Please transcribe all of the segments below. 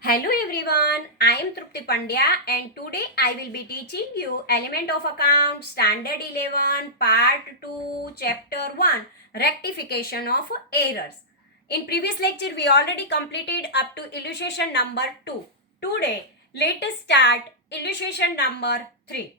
Hello everyone, I am Trupti Pandya and today I will be teaching you Element of Account Standard 11 Part 2 Chapter 1 Rectification of Errors. In previous lecture we already completed up to illustration number 2. Today let us start illustration number 3.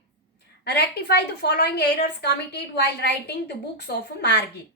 Rectify the following errors committed while writing the books of Margi.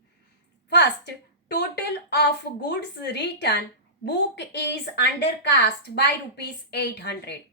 First, total of goods returned book is undercast by rupees 800.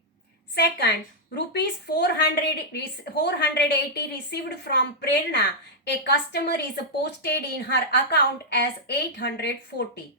Second, rupees 480 received from Prerna, a customer is posted in her account as 840.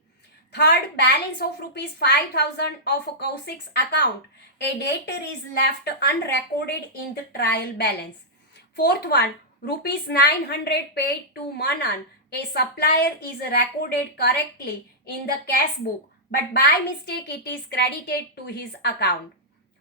Third, balance of rupees 5000 of Kausik's account, a debtor is left unrecorded in the trial balance. Fourth one, rupees 900 paid to Manan, a supplier is recorded correctly in the cash book, but by mistake it is credited to his account.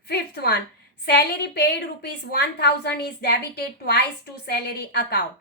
Fifth one, salary paid rupees 1000 is debited twice to salary account.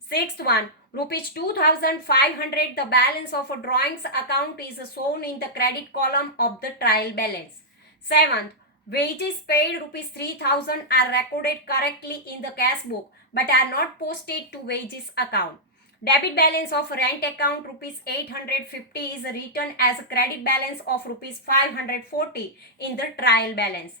Sixth one, rupees 2500 the balance of a drawings account is shown in the credit column of the trial balance. Seventh, wages paid rupees 3000 are recorded correctly in the cash book but are not posted to wages account. Debit balance of rent account rupees 850 is written as credit balance of rupees 540 in the trial balance.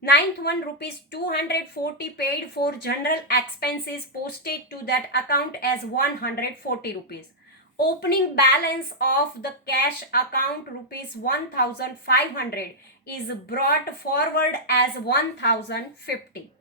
Ninth one, rupees 240 paid for general expenses posted to that account as 140 rupees. Opening balance of the cash account rupees 1500 is brought forward as 1050.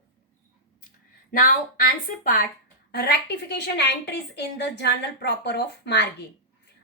Now answer part, rectification entries in the journal proper of Margi.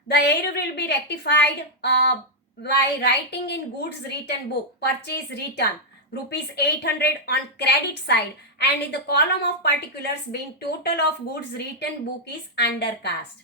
The error will be rectified by writing in goods written book, purchase return, rupees 800 on credit side, and in the column of particulars being total of goods written book is undercast.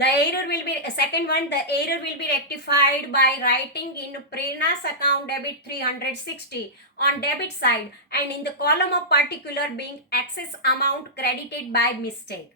The error will be second one. The error will be rectified by writing in Prerna's account debit 360 on debit side and in the column of particular being excess amount credited by mistake.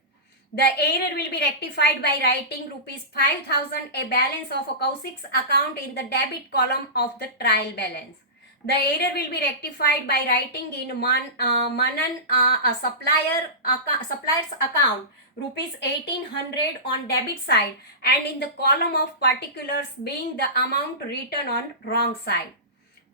The error will be rectified by writing rupees 5000 a balance of a Kausik's account in the debit column of the trial balance. The error will be rectified by writing in Manan a supplier's account rupees 1800 on debit side and in the column of particulars being the amount written on wrong side.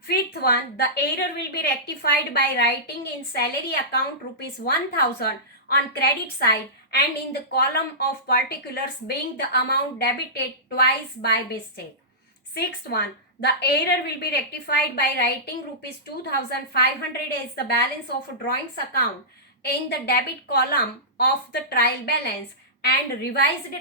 Fifth one, the error will be rectified by writing in salary account rupees 1000 on credit side and in the column of particulars being the amount debited twice by mistake. Sixth one, the error will be rectified by writing rupees 2500 as the balance of a drawings account in the debit column of the trial balance and revised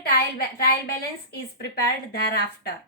trial balance is prepared thereafter.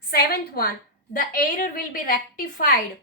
Seventh one, the error will be rectified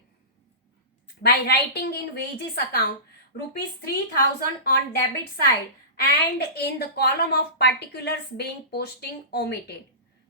by writing in wages account rupees 3000 on debit side and in the column of particulars being posting omitted.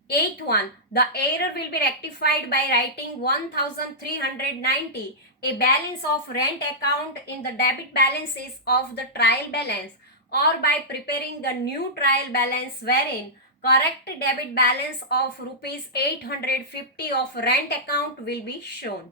Eighth one, the error will be rectified by writing 1390 a balance of rent account in the debit balances of the trial balance or by preparing the new trial balance wherein correct debit balance of rupees 850 of rent account will be shown.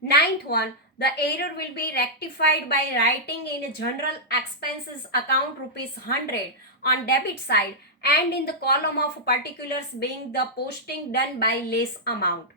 Ninth one, the error will be rectified by writing in general expenses account rupees 100 on debit side and in the column of particulars being the posting done by less amount.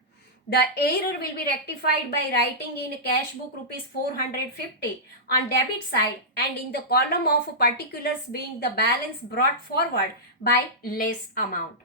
The error will be rectified by writing in cash book rupees 450 on debit side and in the column of particulars being the balance brought forward by less amount.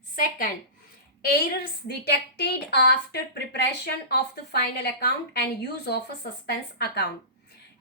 Second, errors detected after preparation of the final account and use of a suspense account.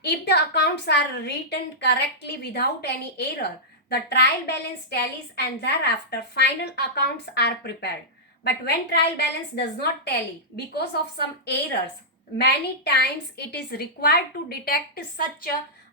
If the accounts are written correctly without any error, the trial balance tallies and thereafter final accounts are prepared. But when trial balance does not tally because of some errors, many times it is required to detect such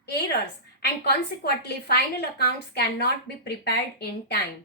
errors and consequently final accounts cannot be prepared in time.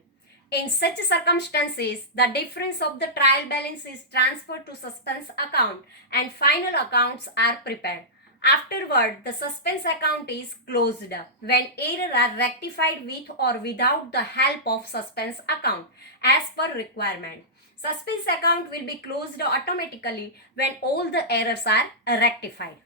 In such circumstances, the difference of the trial balance is transferred to suspense account and final accounts are prepared. Afterward, the suspense account is closed when errors are rectified with or without the help of suspense account as per requirement. Suspense account will be closed automatically when all the errors are rectified.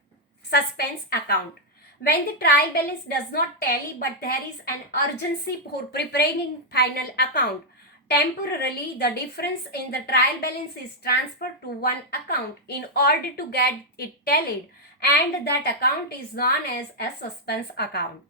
Suspense account. When the trial balance does not tally but there is an urgency for preparing final account, temporarily the difference in the trial balance is transferred to one account in order to get it tallied, and that account is known as a suspense account.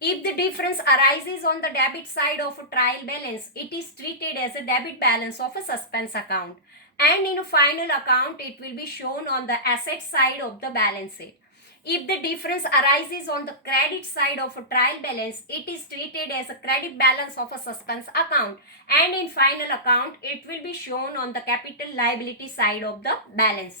If the difference arises on the debit side of a trial balance, it is treated as a debit balance of a suspense account, and in a final account it will be shown on the asset side of the balance sheet. If the difference arises on the credit side of a trial balance, it is treated as a credit balance of a suspense account, and in final account it will be shown on the capital liability side of the balance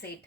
sheet.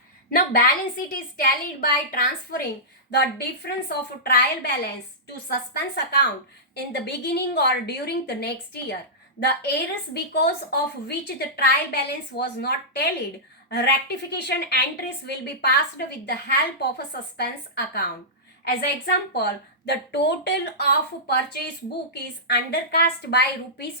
Now balance sheet is tallied by transferring the difference of a trial balance to suspense account in the beginning or during the next year. The errors because of which the trial balance was not tallied, rectification entries will be passed with the help of a suspense account. As an example, the total of purchase book is undercast by rupees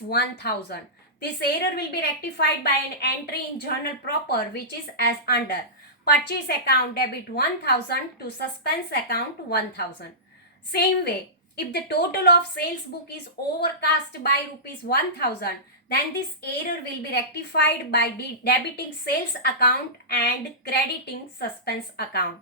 1000. This error will be rectified by an entry in journal proper, which is as under: purchase account debit 1000 to suspense account 1000. Same way, if the total of sales book is overcast by rupees 1000, then this error will be rectified by debiting sales account and crediting suspense account.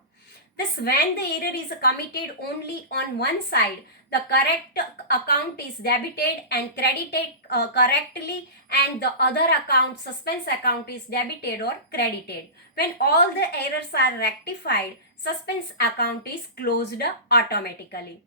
Thus, when the error is committed only on one side, the correct account is debited and credited correctly, and the other account, suspense account, is debited or credited. When all the errors are rectified, suspense account is closed automatically.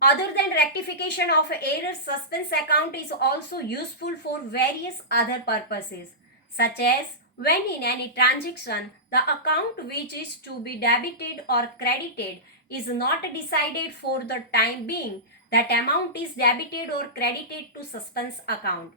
Other than rectification of errors, suspense account is also useful for various other purposes, such as when in any transaction the account which is to be debited or credited is not decided for the time being, that amount is debited or credited to suspense account.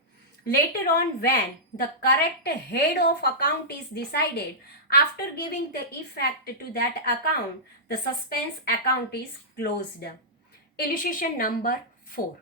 Later on, when the correct head of account is decided, after giving the effect to that account, the suspense account is closed. Illustration number 4.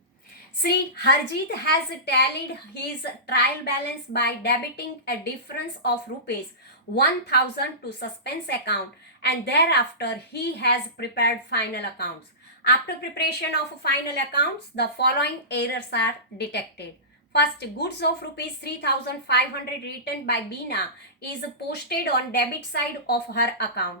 Sri Harjit has tallied his trial balance by debiting a difference of rupees 1000 to suspense account, and thereafter he has prepared final accounts. After preparation of final accounts, the following errors are detected. First, goods of rupees 3500 written by Beena is posted on debit side of her account.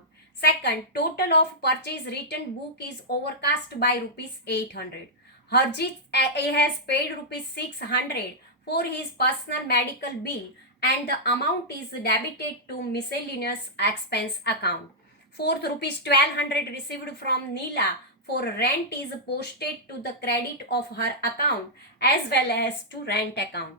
Second, total of purchase written book is overcast by rupees 800. Harjit has paid rupees 600 for his personal medical bill, and the amount is debited to miscellaneous expense account. Fourth, rupees 1200 received from Neela for rent is posted to the credit of her account as well as to rent account.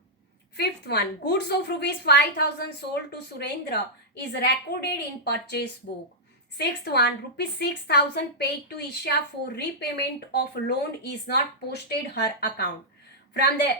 Fifth one, goods of rupees 5000 sold to Surendra is recorded in purchase book. Sixth one, rupees 6000 paid to Isha for repayment of loan is not posted her account. From the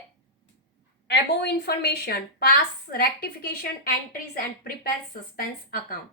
above information, pass rectification entries and prepare suspense account.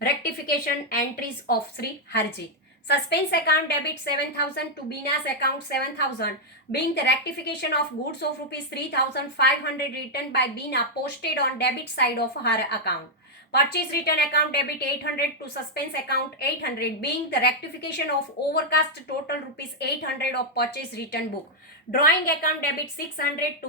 Rectification entries of Sri Harjit. Suspense account debit 7000 to Beena's account 7000, being the rectification of goods of rupees 3500 written by Beena posted on debit side of her account. Purchase return account debit 800 to suspense account 800, being the rectification of overcast total rupees 800 of purchase return book. Drawing account debit 600 to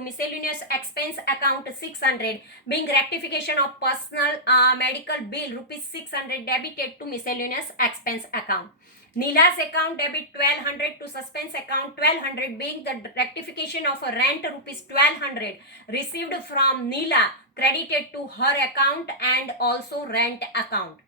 miscellaneous expense account 600, being rectification of personal medical bill rupees 600 debited to miscellaneous expense account. Neela's account debit 1200 to suspense account 1200, being the rectification of a rent rupees 1200 received from Neela credited to her account and also rent account.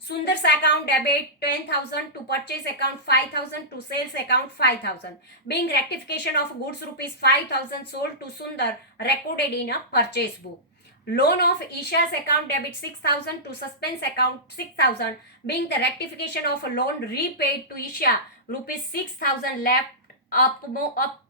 Sundar's account debit 10,000 to purchase account 5,000 to sales account 5,000, being rectification of goods rupees 5,000 sold to Sundar recorded in a purchase book. Loan of Isha's account debit 6,000 to suspense account 6,000, being the rectification of a loan repaid to Isha rupees 6,000 left up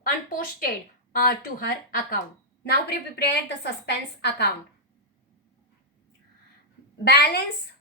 unposted to her account. Now we prepare the suspense account. Balance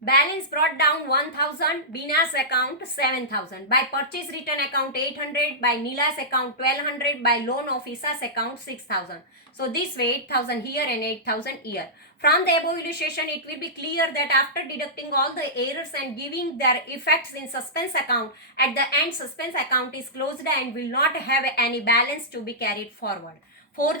Balance brought down 1000, Bina's account 7000. By purchase return account 800, by Nila's account 1200, by loan of Isa's account 6000. So this way 8000 here and 8000 here. From the above illustration, it will be clear that after deducting all the errors and giving their effects in suspense account, at the end suspense account is closed and will not have any balance to be carried forward. For the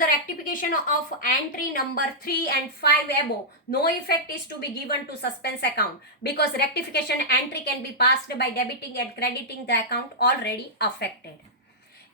rectification of entry number 3 and 5 above, no effect is to be given to suspense account because rectification entry can be passed by debiting and crediting the account already affected.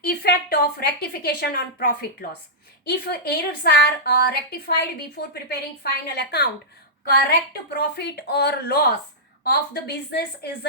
Effect of rectification on profit loss. If errors are rectified before preparing final account, correct profit or loss of the business is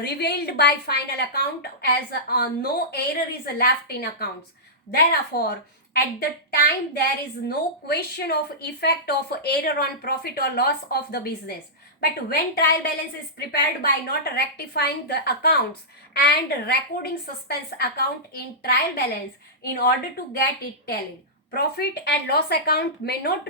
revealed by final account as no error is left in accounts. Therefore, at the time there is no question of effect of error on profit or loss of the business. But when trial balance is prepared by not rectifying the accounts and recording suspense account in trial balance in order to get it tallied, profit and loss account may not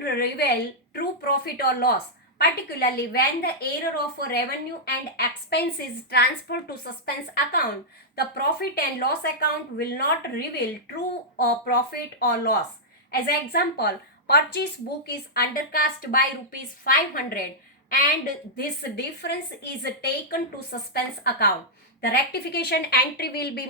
reveal true profit or loss, particularly when the error of revenue and expense is transferred to suspense account. The profit and loss account will not reveal true or profit or loss. As an example, purchase book is undercast by rupees 500 and this difference is taken to suspense account. The rectification entry will be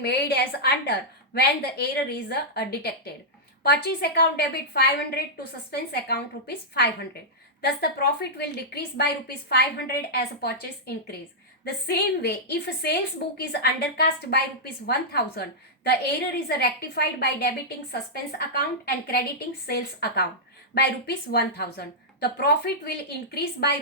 made as under when the error is detected. Purchase account debit 500 to suspense account rupees 500. Thus the profit will decrease by rupees 500 as a purchase increase. The same way, if a sales book is undercast by rupees 1000, the error is rectified by debiting suspense account and crediting sales account by rupees 1000. The profit will increase by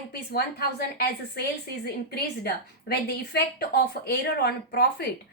rupees 1000 as the sales is increased when the effect of error on profit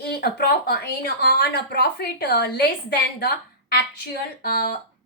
on a profit less than the actual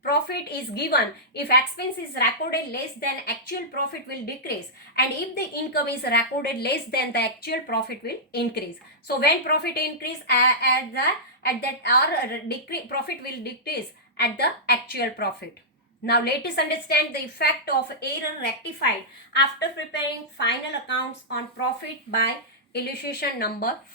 profit is given. If expense is recorded less than actual profit will decrease, and if the income is recorded less than the actual profit will increase. So when profit increase at that or decrease, profit will decrease at the actual profit. Now let us understand the effect of error rectified after preparing final accounts on profit by illustration number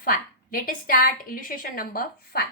5. Let us start illustration number 5.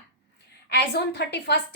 As on 31st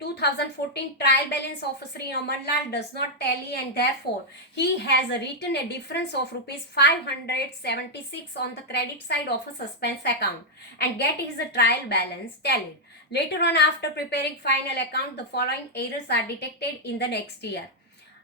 2014, trial balance of Sri Ramanlal does not tally and therefore he has written a difference of rupees 576 on the credit side of a suspense account and get his trial balance tallied. Later on, after preparing final account, the following errors are detected in the next year.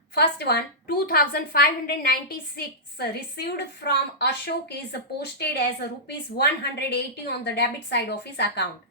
First one, 2596 received from Ashok is posted as rupees 180 on the debit side of his account.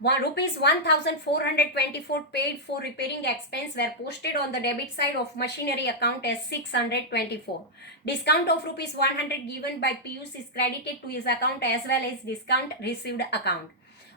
Rupees 1424 paid for repairing expense were posted on the debit side of machinery account as 624. Discount of rupees 100 given by Piyush is credited to his account as well as discount received account.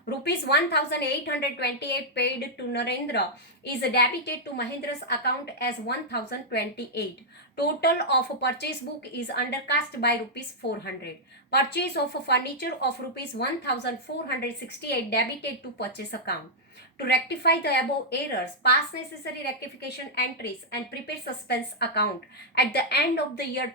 Rupees 1828 paid to Narendra is debited to Mahendra's account as 1028. Total of purchase book is undercast by rupees 400. Purchase of furniture of rupees 1468 debited to purchase account. To rectify the above errors, pass necessary rectification entries and prepare suspense account. At the end of the year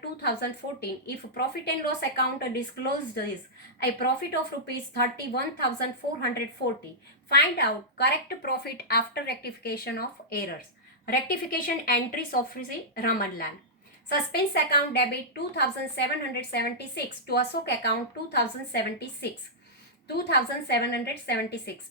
2014, if profit and loss account disclosed is a profit of rupees 31,440, find out correct profit after rectification of errors. Rectification entries of Sri Ramanlal. Suspense account debit 2776 to Ashok account 2076.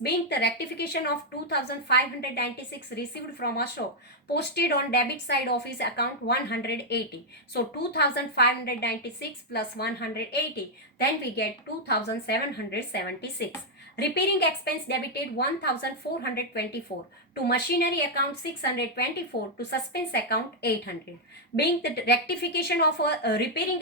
Being the rectification of 2596 received from Ashok posted on debit side of his account 180. So 2596 plus 180, then we get 2776. Repairing expense debited 1424 to machinery account 624 to suspense account 800. Being the rectification of a repairing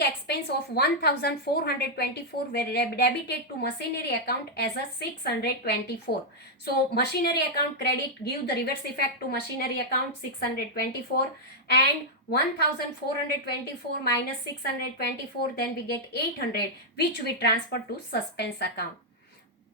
expense of 1424 were debited to machinery account as a 624. So machinery account credit give the reverse effect to machinery account 624 and 1424 minus 624, then we get 800 which we transfer to suspense account.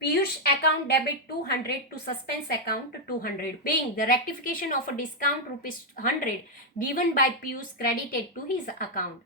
Piyush account debit 200 to suspense account 200, being the rectification of a discount rupees 100 given by Piyush credited to his account.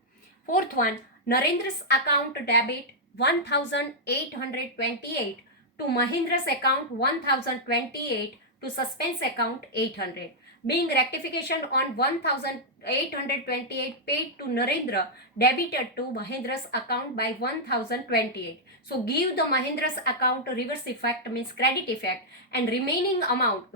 Fourth one, Narendra's account debit 1,828 to Mahindra's account 1,028 to suspense account 800. Being rectification on 1,828 paid to Narendra debited to Mahindra's account by 1,028. So give the Mahindra's account reverse effect means credit effect, and remaining amount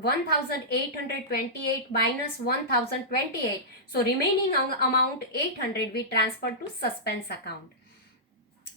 1,828 minus 1,028. So remaining amount 800 we transfer to suspense account.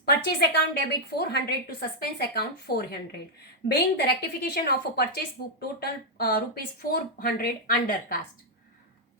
Purchase account debit 400 to suspense account 400. Being the rectification of a purchase book total rupees 400 undercast.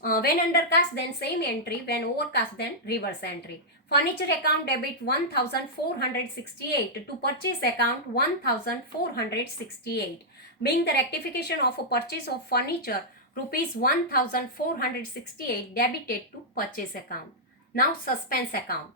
When undercast, then same entry. When overcast, then reverse entry. Furniture account debit 1,468 to purchase account 1,468. Being the rectification of a purchase of furniture, rupees 1,468 debited to purchase account. Now suspense account.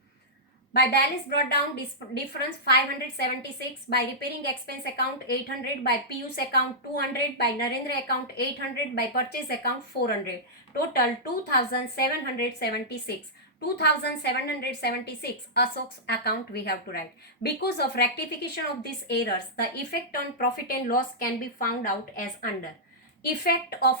By balance brought down difference 576, by repairing expense account 800, by Piyush account 200, by Narendra account 800, by purchase account 400. Total 2,776. 2,776 Ashok's account we have to write. Because of rectification of these errors, the effect on profit and loss can be found out as under. Effect of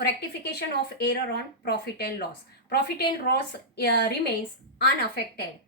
rectification of error on profit and loss. Profit and loss remains unaffected.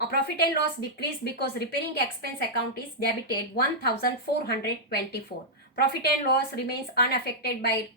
A profit and loss decreased because repairing expense account is debited 1,424. Profit and loss remains unaffected by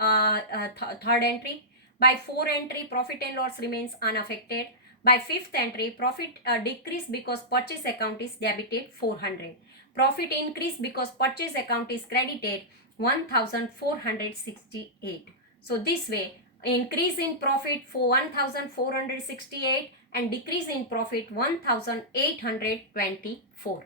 third entry. By fourth entry, profit and loss remains unaffected. By fifth entry, profit decreased because purchase account is debited 400. Profit increased because purchase account is credited 1,468. So this way, increase in profit for 1,468 and decrease in profit 1,824.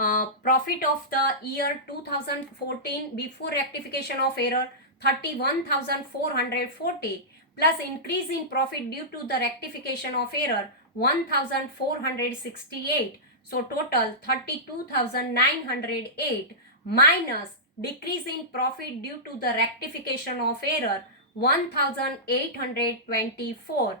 Profit of the year 2014 before rectification of error 31,440 plus increase in profit due to the rectification of error 1,468. So total 32,908 minus decrease in profit due to the rectification of error 1,824.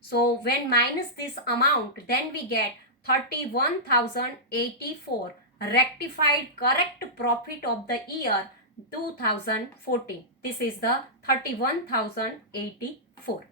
So when minus this amount, then we get 31,084 rectified correct profit of the year 2014. This is the 31,084.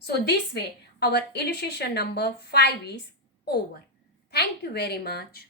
So this way our illustration number 5 is over. Thank you very much.